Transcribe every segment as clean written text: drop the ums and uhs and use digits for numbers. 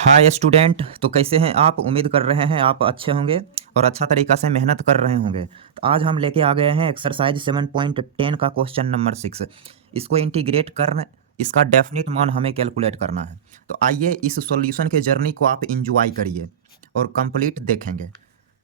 Hi student. तो कैसे हैं आप? उम्मीद कर रहे हैं आप अच्छे होंगे और अच्छा तरीक़ा से मेहनत कर रहे होंगे। तो आज हम लेके आ गए हैं एक्सरसाइज 7.10 का क्वेश्चन नंबर 6। इसको इंटीग्रेट करना, इसका डेफिनिट मान हमें कैलकुलेट करना है। तो आइए इस सॉल्यूशन के जर्नी को आप इंजॉय करिए और कंप्लीट देखेंगे।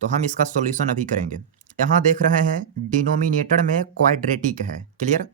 तो हम इसका सॉल्यूशन अभी करेंगे। यहाँ देख रहे हैं डिनोमिनेटर में क्वाड्रेटिक है। क्लियर?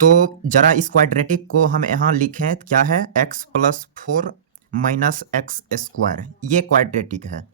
तो जरा इस क्वाड्रेटिक को हम यहाँ लिखें, क्या है? x+4 माइनस एक्स स्क्वायर, ये क्वाड्रेटिक है।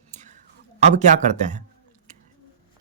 अब क्या करते हैं,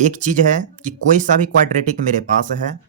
एक चीज़ है कि कोई सा भी क्वाड्रेटिक मेरे पास है,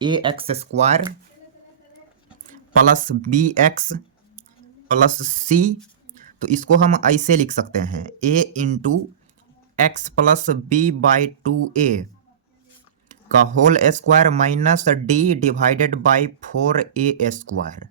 ax² plus bx plus c, तो इसको हम ऐसे लिख सकते हैं a into X plus B by 2a का whole square minus D divided by 4a²,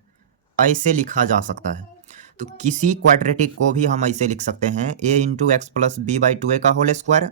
ऐसे लिखा जा सकता है। तो किसी क्वाड्रेटिक को भी हम ऐसे लिख सकते हैं a into X plus B by 2a का whole square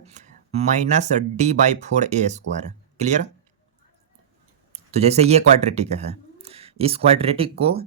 minus D by 4a²। Clear? तो जैसे ये क्वाड्रेटिक है, इस क्वाड्रेटिक को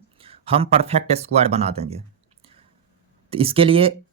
हम परफेक्ट स्क्वायर बना देंगे। तो इसके लिए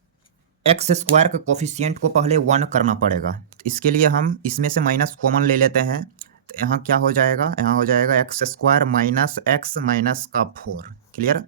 एक्स स्क्वायर के कोफिशिएंट को पहले 1 करना पड़ेगा। तो इसके लिए हम इसमें से माइनस कॉमन ले लेते हैं। तो यहाँ क्या हो जाएगा? यहाँ हो जाएगा x² माइनस एक्स माइनस का 4। क्लियर?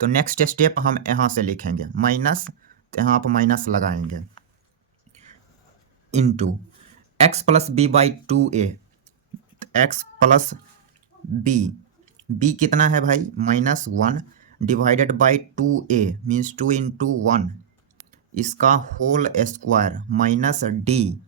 तो नेक्स्ट स्टेप हम यहाँ से लिखेंगे माइनस, तो यहाँ आप माइनस लगाएंगे, into X plus B by 2a, X plus B कितना है भाई? -1 divided by 2a means 2 into 1, इसका होल स्क्वायर माइनस डी।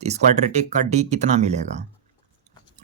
तो इस क्वाड्रेटिक का डी कितना मिलेगा?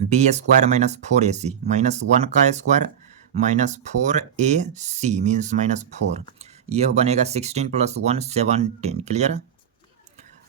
b² माइनस 4ac माइनस 1 का स्क्वायर माइनस 4ac मीन्स -4, ये बनेगा 16 प्लस 1 17। क्लियर?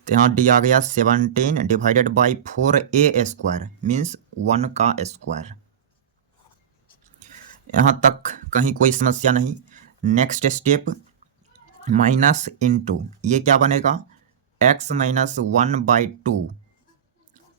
तो यहाँ डी आ गया 17 डिवाइडेड बाई 4a² मीन्स 1 का स्क्वायर। यहाँ तक कहीं कोई समस्या नहीं। नेक्स्ट स्टेप माइनस इंटू, ये क्या बनेगा? x माइनस 1/2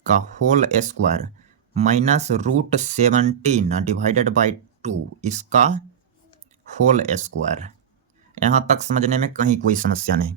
का whole square minus √17 divided by 2, इसका होल स्क्वायर। यहाँ तक समझने में कहीं कोई समस्या नहीं।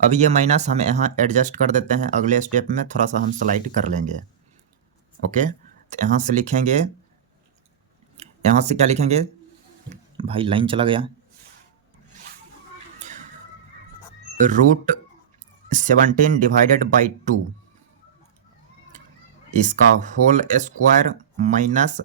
अब ये माइनस हम यहाँ एडजस्ट कर देते हैं, अगले स्टेप में थोड़ा सा हम स्लाइड कर लेंगे। ओके, तो यहाँ से लिखेंगे, यहाँ से क्या लिखेंगे भाई? लाइन चला गया। √17 डिवाइडेड बाई 2, इसका whole square minus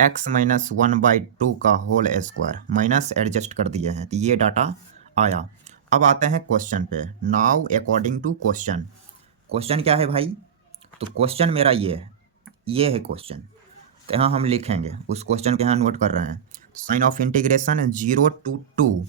x minus 1/2 का होल स्क्वायर, माइनस एडजस्ट कर दिए हैं। तो ये डाटा आया। अब आते हैं क्वेश्चन पे। Now according to question, question क्या है भाई? तो क्वेश्चन मेरा ये है क्वेश्चन। तो यहाँ हम लिखेंगे, उस क्वेश्चन के यहाँ नोट कर रहे हैं। Sign of integration 0 to 2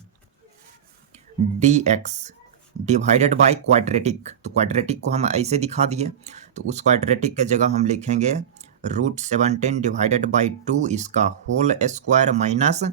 dx divided by quadratic. तो क्वाड्रेटिक को हम ऐसे दिखा दिए, तो उस क्वाड्रेटिक के जगह हम लिखेंगे √17 डिवाइडेड बाई 2, इसका whole square minus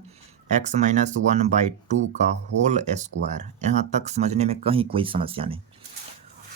x minus 1/2 का होल स्क्वायर। यहाँ तक समझने में कहीं कोई समस्या नहीं।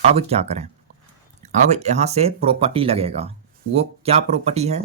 अब क्या करें? अब यहाँ से प्रॉपर्टी लगेगा। वो क्या प्रॉपर्टी है?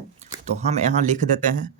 तो हम यहाँ लिख देते हैं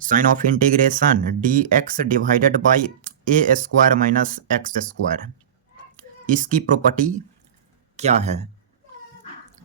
sign of integration dx divided by a² minus x²। इसकी प्रॉपर्टी क्या है?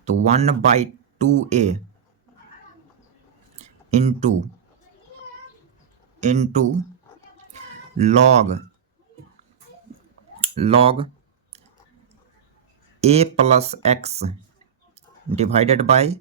तो 1/2a into log a plus X divided by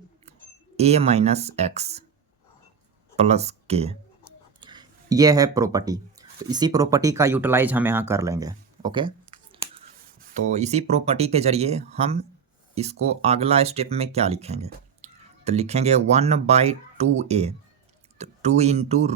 a minus X plus के, ये है प्रॉपर्टी। तो इसी प्रॉपर्टी का यूटिलाइज हम यहाँ कर लेंगे। ओके, तो इसी प्रॉपर्टी के जरिए हम इसको अगला स्टेप में क्या लिखेंगे? तो लिखेंगे 1/2a, तो 2 into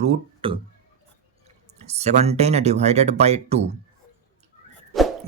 √17 divided by 2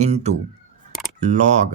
into log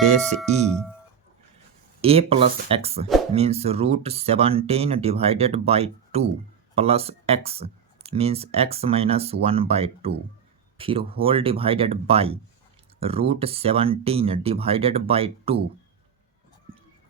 base a plus X means √17 divided by 2 plus X means x minus 1/2, फिर whole divided by √17 divided by 2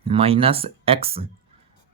minus x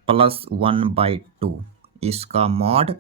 plus 1/2, इसका मॉड।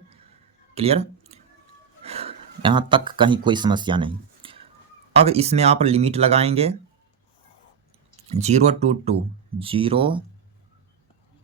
क्लियर? यहाँ तक कहीं कोई समस्या नहीं। अब इसमें आप लिमिट लगाएंगे 0 to 2, 0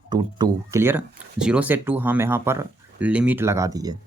to 2, क्लियर। 0 से 2 हम यहाँ पर लिमिट लगा दिए।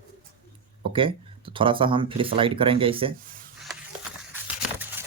ओके, तो थोड़ा सा हम फिर स्लाइड करेंगे इसे।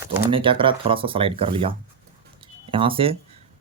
तो हमने क्या करा, थोड़ा सा स्लाइड कर लिया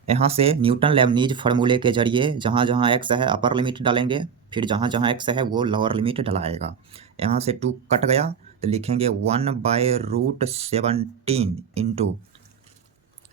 यहाँ से न्यूटन लेबनीज फार्मूले के जरिए जहाँ जहाँ एक्स है अपर लिमिट डालेंगे, फिर जहाँ जहाँ एक्स है वो लोअर लिमिट डलाएगा। यहाँ से 2 कट गया तो लिखेंगे 1/√17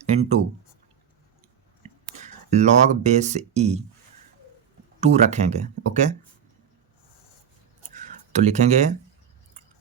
इंटू लॉग बेस ई 2 रखेंगे। ओके, तो लिखेंगे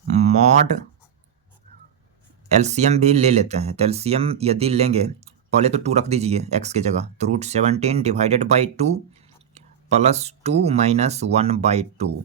मॉड, एलसीएम भी ले लेते हैं। तो एलसीएम यदि लेंगे, पहले तो 2 रख दीजिए एक्स की जगह, तो √17 डिवाइडेड बाई 2 प्लस 2 माइनस 1/2,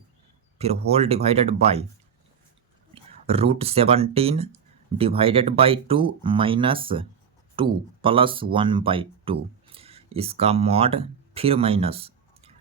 फिर whole divided by √17 divided by 2 minus 2 plus 1/2, इसका मॉड, फिर माइनस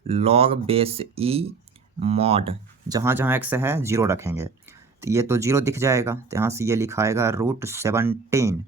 लॉग बेस ई मॉड, जहाँ जहाँ एक्स है 0 रखेंगे तो ये तो 0 दिख जाएगा। तो यहाँ से ये लिखाएगा √17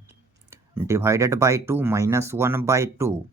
डिवाइडेड बाई 2 माइनस 1/2,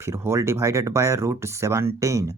फिर whole divided by √17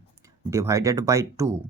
divided by 2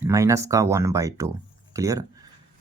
minus का 1/2, क्लियर।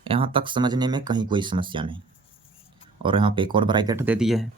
यहाँ तक समझने में कहीं कोई समस्या नहीं। और यहाँ पे एक और ब्रैकेट दे दिए है,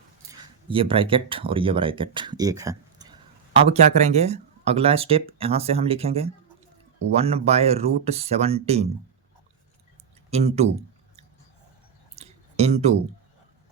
ये ब्रैकेट और ये ब्रैकेट एक है। अब क्या करेंगे, अगला स्टेप यहाँ से हम लिखेंगे 1/√17 इंटू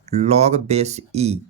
लॉग बेस ई।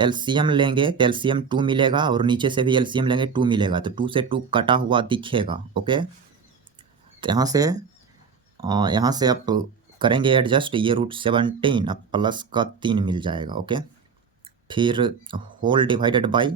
एलसीएम लेंगे तो एलसीएम 2 मिलेगा, और नीचे से भी एलसीएम लेंगे 2 मिलेगा, तो 2 से 2 कटा हुआ दिखेगा। ओके, तो यहाँ से आप करेंगे एडजस्ट, ये √17 अब प्लस का 3 मिल जाएगा। ओके, फिर होल डिवाइडेड बाई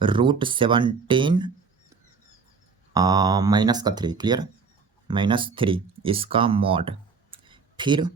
√17 माइनस का 3, क्लियर, -3 इसका मॉड, फिर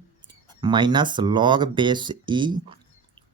माइनस लॉग बेस ई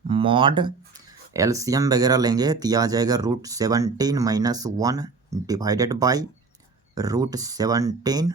मॉड, एलसीएम वगैरह लेंगे तो यह आ जाएगा √17 माइनस 1 डिवाइडेड बाई √17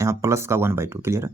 यहाँ प्लस का 1/2, क्लियर,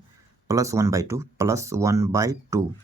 प्लस 1/2 प्लस 1/2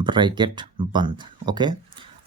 ब्रैकेट बंद। ओके,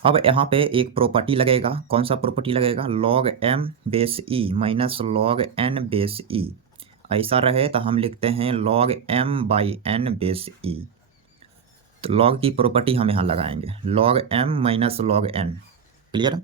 अब यहाँ पे एक प्रॉपर्टी लगेगा, कौन सा प्रॉपर्टी लगेगा, log m base e minus log n base e। ऐसा रहे तो हम लिखते हैं log m/n बेस e। तो log की प्रॉपर्टी हम यहाँ लगाएंगे, log m minus log n, clear.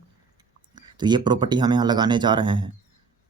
तो ये प्रॉपर्टी हम यहाँ लगाने जा रहे हैं।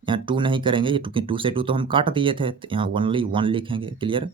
यहाँ 2 नहीं करेंगे, क्योंकि 2 से 2 तो हम काट दिए थे, तो यहाँ ओनली 1 लिखेंगे, क्लियर।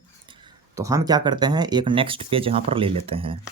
तो हम क्या करते हैं, एक नेक्स्ट पेज यहाँ पर ले लेते हैं।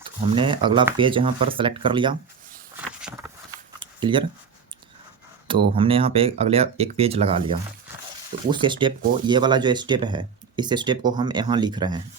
तो हमने अगला पेज यहाँ पर सेलेक्ट कर लिया, क्लियर। तो हमने यहाँ पे अगले एक पेज लगा लिया। तो उस स्टेप को, ये वाला जो स्टेप है, इस स्टेप को हम यहाँ लिख रहे हैं,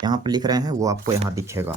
यहाँ पर लिख रहे हैं, वो आपको यहाँ दिखेगा।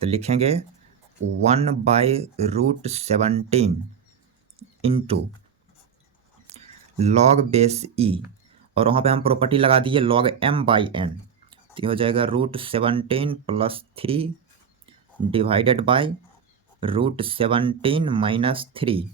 तो लिखेंगे 1/√17 इंटू लॉग बेस ई, और वहाँ पे हम प्रॉपर्टी लगा दिए log m/n, तो ये हो जाएगा √17 plus 3 divided by √17 minus 3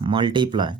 multiply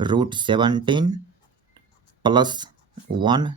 √17 plus 1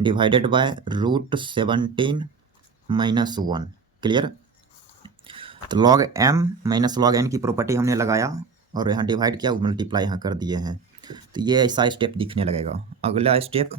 divided by √17 minus 1, clear. तो log m minus log n की प्रॉपर्टी हमने लगाया, और यहाँ डिवाइड किया, मल्टीप्लाई यहाँ कर दिए हैं। तो ये ऐसा स्टेप दिखने लगेगा। अगला स्टेप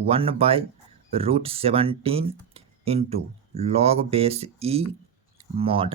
1/√17 इंटू लॉग बेस ई मॉड।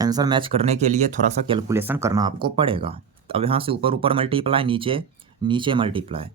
आंसर मैच करने के लिए थोड़ा सा कैलकुलेशन करना आपको पड़ेगा। तो अब यहाँ से ऊपर ऊपर मल्टीप्लाई, नीचे नीचे मल्टीप्लाई,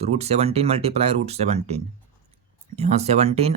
तो √17 मल्टीप्लाई √17, यहाँ 17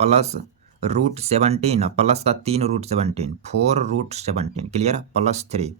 प्लस √17 प्लस का 3 √17 4 √17, क्लियर, प्लस 3,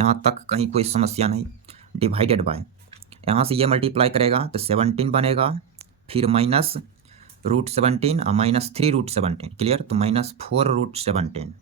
यहाँ तक कहीं कोई समस्या नहीं। डिवाइडेड बाय, यहाँ से ये मल्टीप्लाई करेगा तो 17 बनेगा, फिर माइनस √17 माइनस 3 √17, क्लियर, तो माइनस 4 √17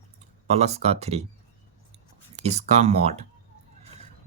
प्लस का 3, इसका mod.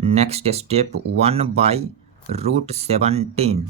Next step 1/√17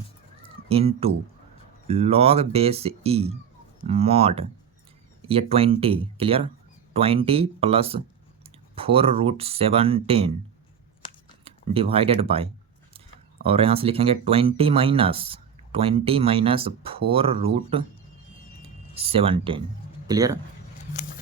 into log base ई मॉड, ये 20, क्लियर, 20 प्लस 4 √17 डिवाइडेड बाय, और यहाँ से लिखेंगे 20 माइनस 4√17। क्लियर?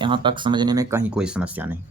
यहाँ तक समझने में कहीं कोई समस्या नहीं।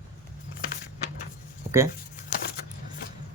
ओके,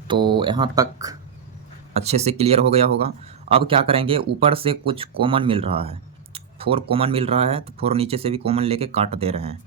तो यहाँ तक अच्छे से क्लियर हो गया होगा। अब क्या करेंगे, ऊपर से कुछ कॉमन मिल रहा है, 4 कॉमन मिल रहा है, तो 4 नीचे से भी कॉमन लेके काट दे रहे हैं।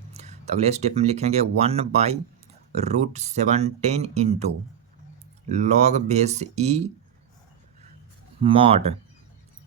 तो अगले स्टेप में लिखेंगे 1/√17 into log base E mod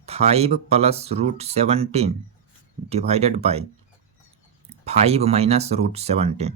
5 + √17 divided by 5 minus √17,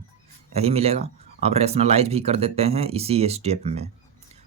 यही मिलेगा। अब रेशनलाइज भी कर देते हैं इसी स्टेप में।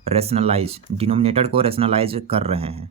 रेशनलाइज, डिनोमिनेटर को रेशनलाइज कर रहे हैं,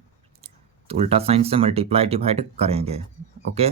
तो उल्टा साइन से मल्टीप्लाई डिवाइड करेंगे। ओके,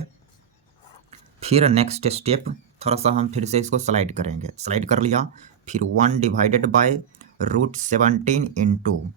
फिर नेक्स्ट स्टेप थोड़ा सा हम फिर से इसको स्लाइड करेंगे। स्लाइड कर लिया, फिर 1 divided by √17 into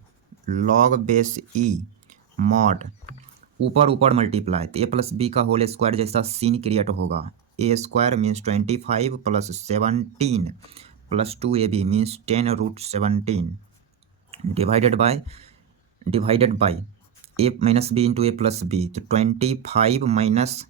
log base E mod, ऊपर ऊपर मल्टीप्लाई, तो a + b का होल स्क्वायर जैसा सीन क्रिएट होगा। a² means 25 + 17 + 2ab means 10√17 divided by a minus b into a + b, तो 25 माइनस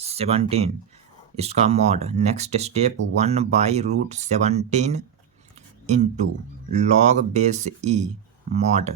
17 इसका mod. Next step 1/√17 into log base ई mod,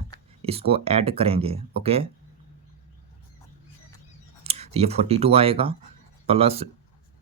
इसको add करेंगे। ओके, तो ये 42 आएगा प्लस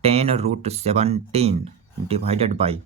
10√17 डिवाइडेड बाई,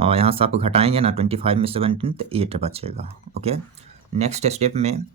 और यहाँ से आप घटाएंगे ना 25 में 17 तो 8 बचेगा। ओके, नेक्स्ट स्टेप में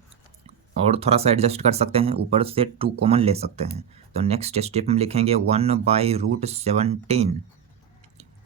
और थोड़ा सा एडजस्ट कर सकते हैं, ऊपर से 2 कॉमन ले सकते हैं। तो नेक्स्ट स्टेप में लिखेंगे 1/√17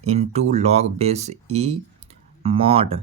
into log base E mod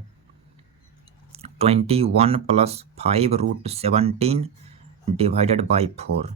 21 + 5√17 divided by 4।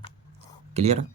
Clear?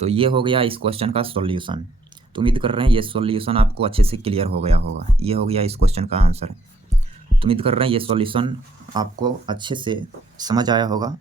तो ये हो गया इस क्वेश्चन का सॉल्यूशन। तो उम्मीद कर रहे हैं ये सॉल्यूशन आपको अच्छे से क्लियर हो गया होगा। ये हो गया इस क्वेश्चन का आंसर। तो उम्मीद कर रहे हैं ये सॉल्यूशन आपको अच्छे से समझ आया होगा।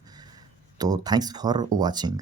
तो थैंक्स फॉर वॉचिंग।